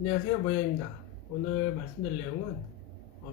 안녕하세요, 모야입니다. 오늘 말씀드릴 내용은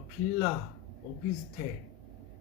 빌라, 오피스텔,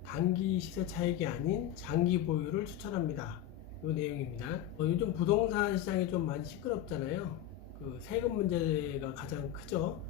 단기 시세 차익이 아닌 장기 보유를 추천합니다. 이 내용입니다. 요즘 부동산 시장이 좀 많이 시끄럽잖아요. 그 세금 문제가 가장 크죠.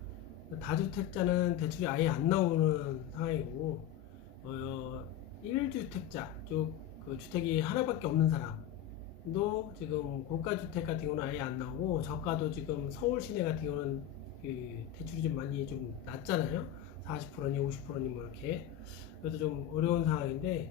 다주택자는 대출이 아예 안 나오는 상황이고, 1주택자, 그 주택이 하나밖에 없는 사람도 지금 고가주택 같은 경우는 아예 안 나오고, 저가도 지금 서울 시내 같은 경우는 그 대출이 좀 많이 좀 낮잖아요. 40%니 50%니 뭐 이렇게. 그래서 좀 어려운 상황인데,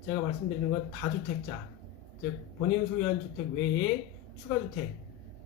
제가 말씀드리는 건 다주택자, 즉 본인 소유한 주택 외에 추가주택이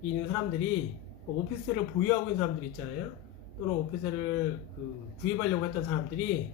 있는 사람들이 오피스를 보유하고 있는 사람들이 있잖아요. 또는 오피스를 구입하려고 했던 사람들이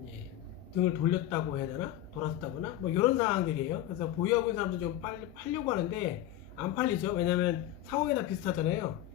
이제 등을 돌렸다고 해야 되나? 돌았다거나 뭐 이런 상황들이에요. 그래서 보유하고 있는 사람들 좀 빨리 팔려고 하는데 안 팔리죠. 왜냐면 상황이 다 비슷하잖아요.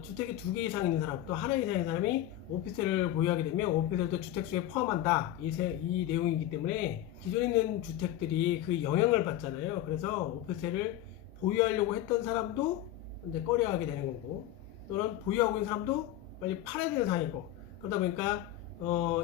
주택이 2개 이상 있는 사람, 또 하나 이상인 사람이 오피스를 보유하게 되면 오피스도 주택수에 포함한다. 이 내용이기 때문에 기존에 있는 주택들이 그 영향을 받잖아요. 그래서 오피스를 보유하려고 했던 사람도 이제 꺼려하게 되는 거고, 또는 보유하고 있는 사람도 빨리 팔아야 되는 상황이고, 그러다 보니까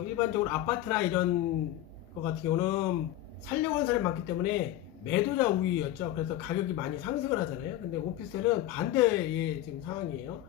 일반적으로 아파트나 이런 거 같은 경우는 살려고 하는 사람이 많기 때문에 매도자 우위였죠. 그래서 가격이 많이 상승을 하잖아요. 근데 오피스텔은 반대의 지금 상황이에요.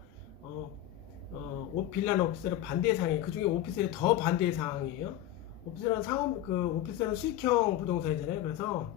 빌라나 오피스텔은 반대의 상황이에요. 그 중에 오피스텔이 더 반대의 상황이에요. 오피스텔은 수익형 부동산이잖아요. 그래서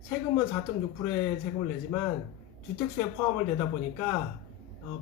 세금은 4.6%의 세금을 내지만 주택수에 포함을 되다 보니까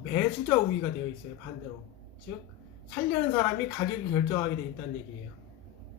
매수자 우위가 되어 있어요. 반대로. 즉, 살려는 사람이 가격이 결정하게 되어 있다는 얘기예요.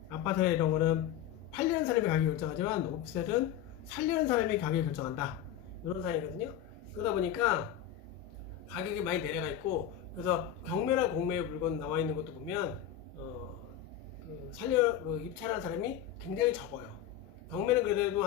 아파트나 이런 거는 팔려는 사람이 가격이 결정하지만 오피스텔은 살려는 사람이 가격을 결정한다. 이런 상황이거든요. 그러다 보니까 가격이 많이 내려가 있고, 그래서 경매나 공매에 물건 나와 있는 것도 보면 입찰하는 사람이 굉장히 적어요. 경매는 그래도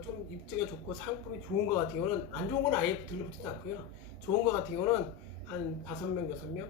좀 입지가 좋고 상품이 좋은 것 같은 경우는, 안 좋은 건 아예 들러붙지도 않고요. 좋은 것 같은 경우는 한 5명, 6명,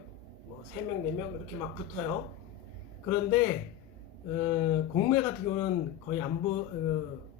뭐 3명, 4명 이렇게 막 붙어요. 그런데 공매 같은 경우는 거의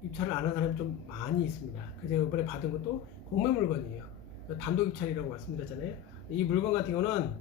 입찰을 안 한 사람이 좀 많이 있습니다. 제가 이번에 받은 것도 공매 물건이에요. 단독 입찰이라고 말씀드렸잖아요. 이 물건 같은 경우는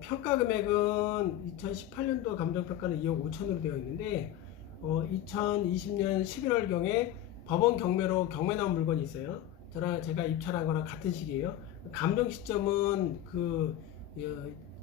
평가 금액은 2018년도 감정평가는 2억 5천으로 되어 있는데 2020년 11월경에 법원 경매로 경매 나온 물건이 있어요. 제가 입찰한 거랑 같은 시기예요. 감정 시점은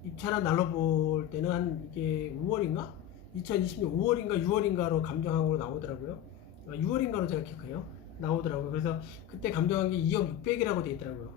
입찰한 날로 볼 때는 한 이게 5월인가? 2020년 5월인가 6월인가로 감정한 걸로 나오더라고요. 6월인가로 제가 기억해요. 나오더라고요. 그래서 그때 감정한 게 2억 600이라고 되어 있더라고요.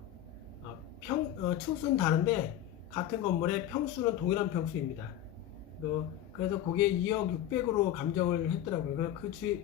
층수는 다른데 같은 건물의 평수는 동일한 평수입니다. 그래서 그게 2억 600으로 감정을 했더라고요. 그래서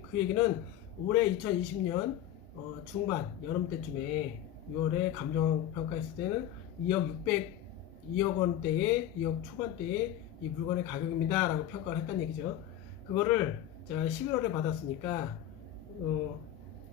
그 얘기는 올해 2020년 중반 여름 때쯤에 6월에 감정 평가했을 때는 2억 원대에 2억 초반대에 이 물건의 가격입니다 라고 평가를 했다는 얘기죠. 그거를 제가 11월에 받았으니까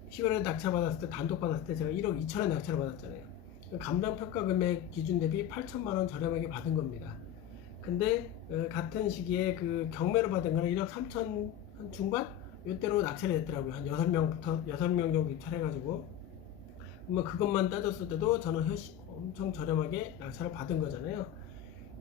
11월에 낙찰 받았을 때, 단독 받았을 때 제가 1억 2천에 낙찰을 받았잖아요. 감정 평가 금액 기준 대비 8천만 원 저렴하게 받은 겁니다. 근데 같은 시기에 그 경매로 받은 거는 1억 3천 중반? 이때로 낙찰이 됐더라고요. 한 6명 정도 입찰해가지고. 그러면 그것만 따졌을 때도 저는 엄청 저렴하게 낙찰을 받은 거잖아요.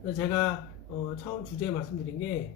그래서 제가 처음 주제에 말씀드린 게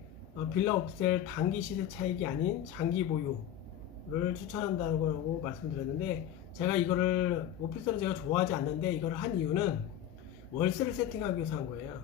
빌라 오피스텔 단기 시세 차익이 아닌 장기 보유를 추천한다고 말씀드렸는데, 제가 오피스텔은 제가 좋아하지 않는데 이걸 한 이유는 월세를 세팅하기 위해서 한 거예요.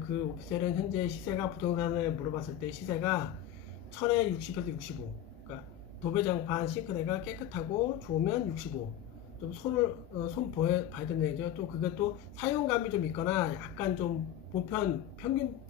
그 오피스텔은 현재 시세가, 부동산을 물어봤을 때 시세가 1000에 60에서 65. 그러니까 도배장판 싱크대가 깨끗하고 좋으면 65. 좀 손 봐야 되는 얘기죠. 또 그게 또 사용감이 좀 있거나 약간 좀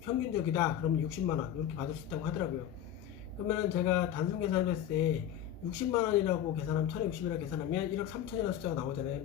평균적이다. 그러면 60만원 이렇게 받을 수 있다고 하더라고요. 그러면은 제가 단순 계산을 했을 때 60만원이라고 계산하면, 1060이라고 계산하면 1억 3천이라는 숫자가 나오잖아요.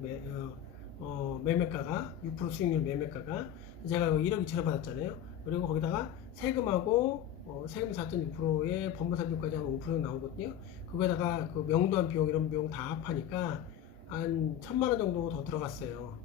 매매가가 6% 수익률 매매가가 제가 1억 2천을 받았잖아요. 그리고 거기다가 세금하고 세금이 4.6%에 법무사비까지 하면 5% 나오거든요. 그거에다가 그 명도한 비용, 이런 비용 다 합하니까 한 1000만원 정도 더 들어갔어요.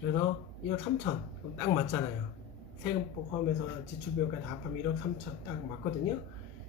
그래서 1억 3천 딱 맞잖아요. 세금 포함해서 지출 비용까지 다 합하면 1억 3천 딱 맞거든요.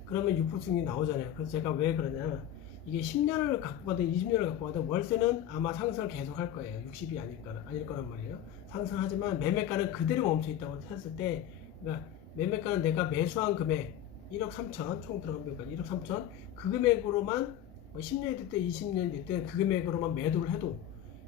그러면 6% 수익률이 나오잖아요. 그래서 제가 왜 그러냐, 이게 10년을 갖고 가든 20년을 갖고 가든 월세는 아마 상승을 계속 할 거예요. 60이 아닐 거란 말이에요. 상승하지만 매매가는 그대로 멈춰 있다고 했을 때, 그러니까 매매가는 내가 매수한 금액 1억 3천, 총 들어간 금액까지 1억 3천, 그 금액으로만 10년이 됐든 20년이 됐든 그 금액으로만 매도를 해도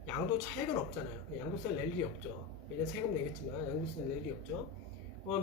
양도 차익은 없잖아요. 양도세 낼 일이 없죠. 매년 세금 내겠지만 양도세 낼 일이 없죠.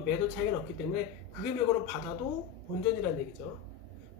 매도 차익은 없기 때문에 그 금액으로 받아도 본전이라는 얘기죠.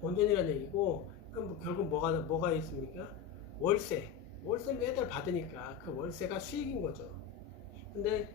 본전이라는 얘기고, 그럼 결국 뭐가 있습니까? 월세를 매달 받으니까 그 월세가 수익인 거죠. 근데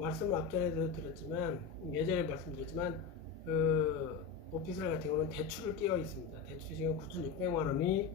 말씀을 앞전에도 드렸지만, 예전에 말씀드렸지만, 그 오피스텔 같은 경우는 대출을 끼어 있습니다. 대출이 지금 9,600만 원이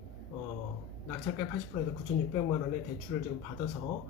낙찰가 80%에서 9,600만 원의 대출을 지금 받아서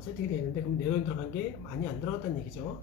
세팅이 되어 있는데, 그럼 내 돈 들어간 게 많이 안 들어갔다는 얘기죠.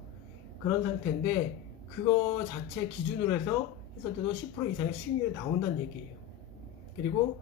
그런 상태인데, 그거 자체 기준으로 해서 했을 때도 10% 이상의 수익률이 나온다는 얘기예요. 그리고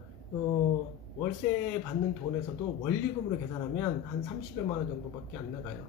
월세 받는 돈에서도 원리금으로 계산하면 한 30여만 원 정도밖에 안 나가요.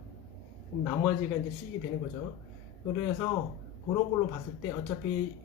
그럼 나머지가 이제 수익이 되는 거죠. 그래서 그런 걸로 봤을 때 어차피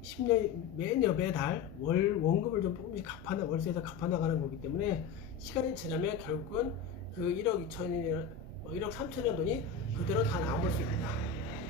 10년 매달 원금을 좀 조금씩 월세에서 갚아나가는 거기 때문에 시간이 지나면 결국은 그 1억 2천이나 1억 3천의 돈이 그대로 다 남을 수 있다.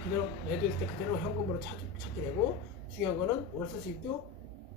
그대로 매도했을 때 그대로 현금으로 찾게 되고, 중요한 거는 월세 수익도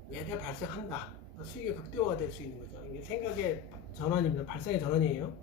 매달 발생한다. 수익이 극대화가 될 수 있는 거죠. 이게 생각의 전환입니다. 발생의 전환이에요.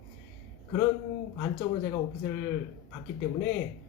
그런 관점으로 제가 오피스를 봤기 때문에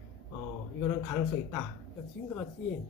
이거는 가능성이 있다. 그러니까 지금과 같이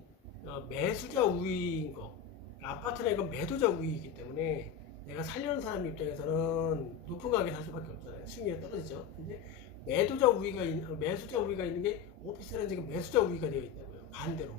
매수자 우위인 거, 아파트나 이건 매도자 우위이기 때문에 내가 살려는 사람 입장에서는 높은 가격에 살 수밖에 없잖아요. 수익률이 떨어지죠. 근데 매수자 우위가 있는 게 오피스텔은 지금 매수자 우위가 되어 있다고요. 반대로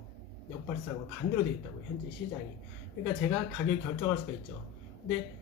역발상으로 반대로 되어 있다고요. 현재 시장이. 그러니까 제가 가격 결정할 수가 있죠. 근데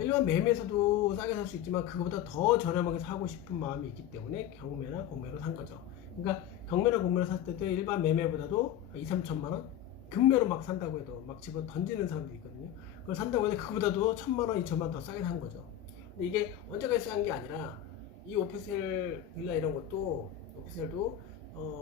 일반 매매에서도 싸게 살 수 있지만 그거보다 더 저렴하게 사고 싶은 마음이 있기 때문에 경매나 공매로 산 거죠. 그러니까 경매나 공매로 샀을 때도 일반 매매보다도 2, 3천만 원 금매로 막 산다고 해도 막 집어 던지는 사람들이 있거든요. 그걸 산다고 해도 그거보다도 1,000만 원, 2천만 원 더 싸게 산 거죠. 근데 이게 언제까지 싼 게 아니라, 이 오피스텔 빌라 이런 것도, 오피스텔도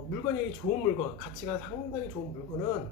물건이 좋은 물건, 가치가 상당히 좋은 물건은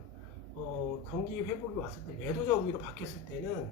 경기 회복이 왔을 때 매도자 우위로 바뀌었을 때는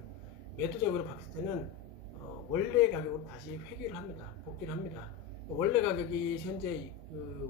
원래 가격으로 다시 회귀를 합니다. 복귀를 합니다. 원래 가격이 현재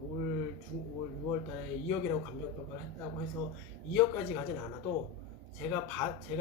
올 6월 달에 2억이라고 감정평가를 했다고 해서 2억까지 가진 않아도 제가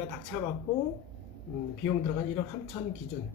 낙찰받고 비용 들어간 1억 3천 기준,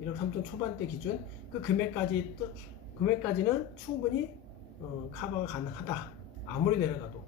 1억 3천 초반대 기준, 그 금액까지는 충분히 커버가 가능하다. 아무리 내려가도.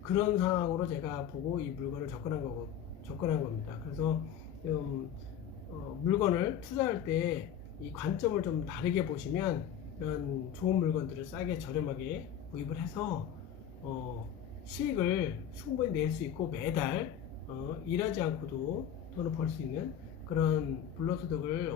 그런 상황으로 제가 보고 이 물건을 접근한 겁니다. 그래서 물건을 투자할 때 이 관점을 좀 다르게 보시면 이런 좋은 물건들을 싸게 저렴하게 구입을 해서 수익을 충분히 낼 수 있고, 매달 일하지 않고도 돈을 벌 수 있는 그런 불로소득을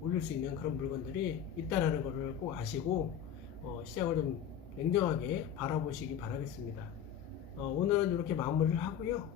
올릴 수 있는 그런 물건들이 있다라는 것을 꼭 아시고 시장을 좀 냉정하게 바라보시기 바라겠습니다. 오늘은 이렇게 마무리를 하고요.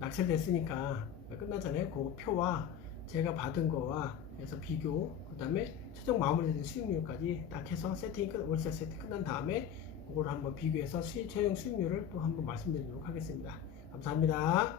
낙찰됐으니까 끝나잖아요. 그 표와 제가 받은 거와 해서 비교, 그 다음에 최종 마무리된 수익률까지 딱 해서 월세 세팅 끝난 다음에 그걸 한번 비교해서 최종 수익률을 또 한번 말씀드리도록 하겠습니다. 감사합니다.